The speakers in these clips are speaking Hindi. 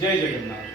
जय जगन्नाथ।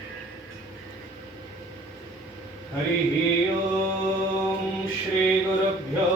हरिः ओम श्री गुरुभ्यो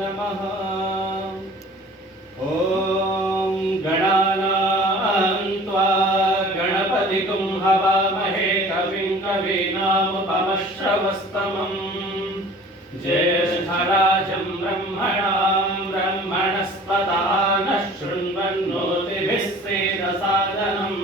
नमः। ओम गणानां त्वा गणपतिं हवामहे कविं कवीनामुपमश्रवस्तमम् ज्येष्ठराजं ब्रह्मणां ब्रह्मणस्पत नः शृण्वन्नोतिभिः सेदसादनम्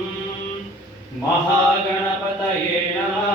महागणपतये नमः।